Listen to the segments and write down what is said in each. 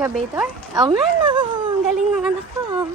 excavator? Oo nga no. Ang galing ng anak ko.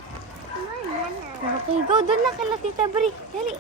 Okay, go doon na kala Tita Bri. Dali.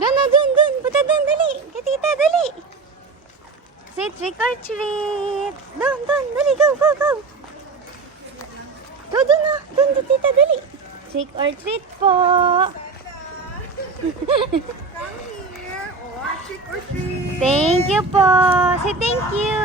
Doon na, doon. Punta doon, dali. Kay Tita, dali. Say trick or treat. Doon, dali, go. Go, doon na. Doon, Tita, dali. Trick or treat po. Come here. Oh, trick or treat. Thank you po. Say thank you.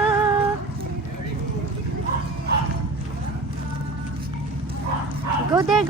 Go there.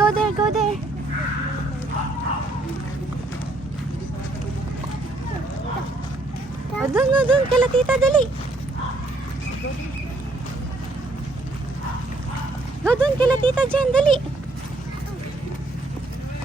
O, doon. Kala Tita, dali. Go doon, kala Tita Jen, dali.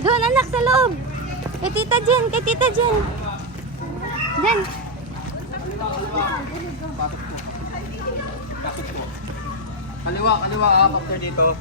Doon, anak, sa loob. Kay Tita Jen. Jen. Kaliwa, after dito.